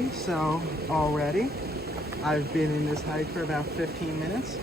Alrighty, so already I've been in this hike for about 15 minutes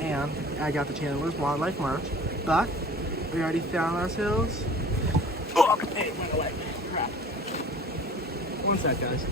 and I got the Chandler's Wildlife March, but we already found ourselves. Oh, hey, my leg. Crap. One sec, guys.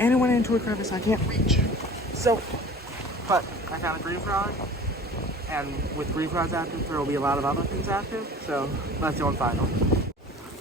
And it went into a crevice I can't reach. So, but I found a green frog, and with green frogs active, there will be a lot of other things active, so let's go and find them.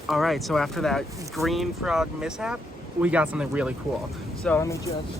All right, so after that green frog mishap, we got something really cool. So let me just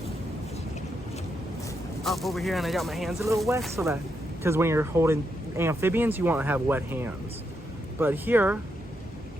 up over here, and I got my hands a little wet, so that, because when you're holding amphibians, you want to have wet hands. But here,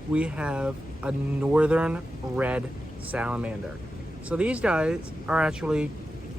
we have a northern red salamander. So these guys are actually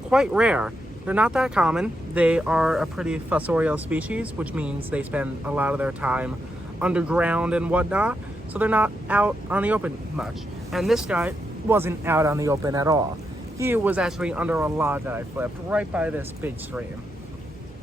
quite rare. They're not that common. They are a pretty fossorial species, which means they spend a lot of their time underground and whatnot. So they're not out on the open much. And this guy wasn't out on the open at all. He was actually under a log that I flipped right by this big stream.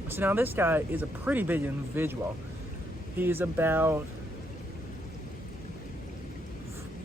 So now this guy is a pretty big individual. He's about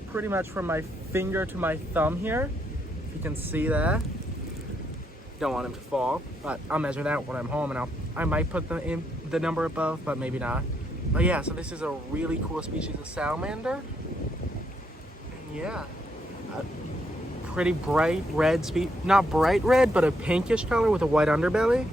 pretty much from my finger to my thumb here. You can see that. Don't want him to fall, but I'll measure that when I'm home, and I might put the number above, but maybe not. But yeah, so this is a really cool species of salamander. And yeah, a pretty bright red not bright red, but a pinkish color with a white underbelly.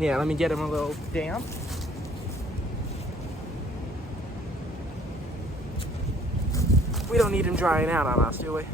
Yeah, let me get him a little damp. We don't need him drying out on us, do we?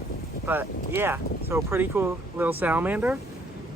But yeah, so a pretty cool little salamander.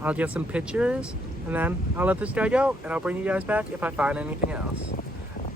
I'll get some pictures, and then I'll let this guy go, and I'll bring you guys back if I find anything else.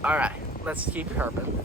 All right, let's keep herping.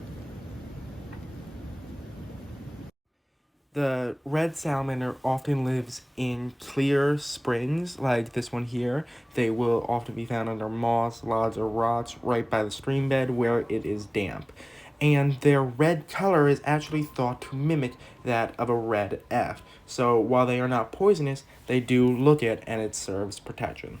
The red salamander often lives in clear springs like this one here. They will often be found under moss, logs, or rocks right by the stream bed where it is damp. And their red color is actually thought to mimic that of a red F. So while they are not poisonous, they do look it, and it serves protection.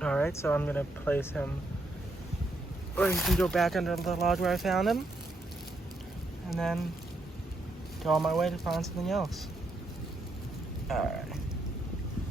Alright, so I'm going to place him where he can go back under the log where I found him. And then go on my way to find something else. Alright.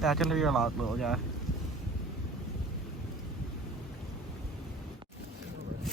Back under your log, little guy.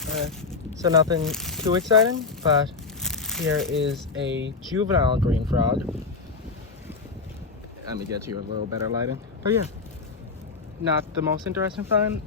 Alright. So nothing too exciting, but here is a juvenile green frog. Let me get you a little better lighting. But yeah, not the most interesting find,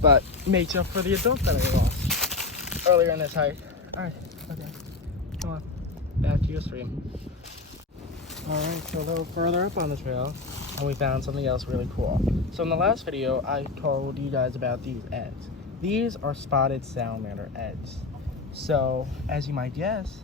but makes up for the adult that I lost earlier in this hike. Alright, okay. Come on. Back to your stream. Alright, so a little further up on the trail, and we found something else really cool. So in the last video, I told you guys about these eggs. These are spotted salamander eggs. So, as you might guess,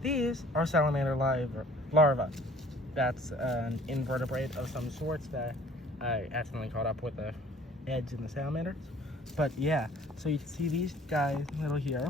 these are salamander larvae. That's an invertebrate of some sorts that I accidentally caught up with the eggs in the salamanders. But yeah, so you can see these guys little here.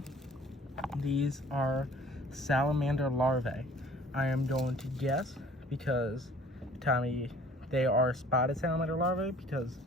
These are salamander larvae. I am going to guess, because Tommy, they are spotted salamander larvae, because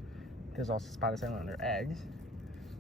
there's also spotted salamander eggs.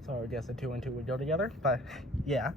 So I guess the 2 and 2 would go together, but yeah.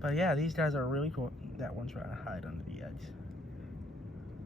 But yeah, these guys are really cool. That one's trying to hide under the eggs.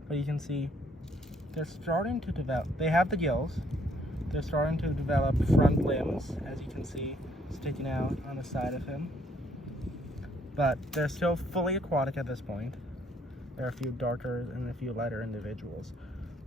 But you can see they're starting to develop. They have the gills. They're starting to develop front limbs, as you can see, sticking out on the side of him. But they're still fully aquatic at this point. There are a few darker and a few lighter individuals.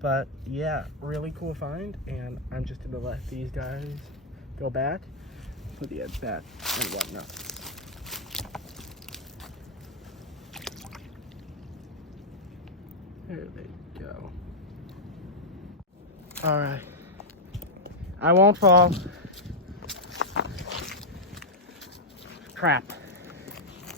But yeah, really cool find, and I'm just gonna let these guys go back, put the eggs back, and whatnot. There they go. Alright. I won't fall. Crap.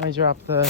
I dropped the...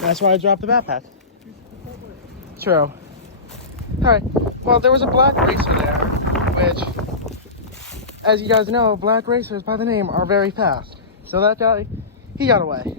That's why I dropped the backpack. True. Alright. Well, there was a black racer there, which as you guys know, black racers by the name are very fast. So that guy, he got away.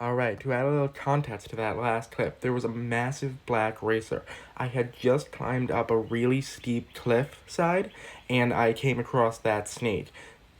Alright, to add a little context to that last clip, there was a massive black racer. I had just climbed up a really steep cliff side, and I came across that snake.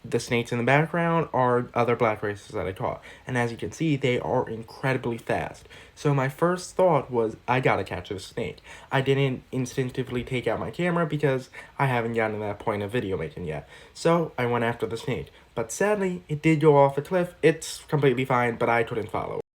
The snakes in the background are other black racers that I caught, and as you can see, they are incredibly fast. So my first thought was, I gotta catch this snake. I didn't instinctively take out my camera because I haven't gotten to that point of video making yet. So I went after the snake. But sadly, it did go off a cliff. It's completely fine, but I couldn't follow.